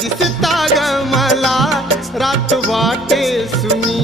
दिसता ग मला रात वाटे सुनी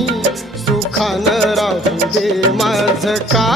सुखान राहू दे माझ का